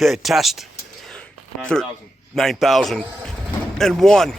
Okay, test. 9,000. 9,001.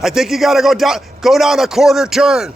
I think you got to go down a quarter turn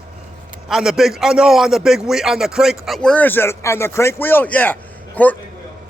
on the big. Oh no, on the big wheel, on the crank. Where is it? On the crank wheel? Yeah,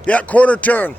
yeah, quarter turn.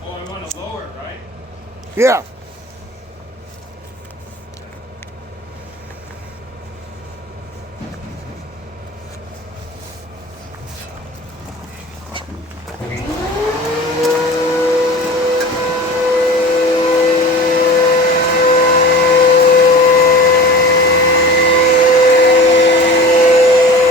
Oh, I want to lower it, right? Yeah.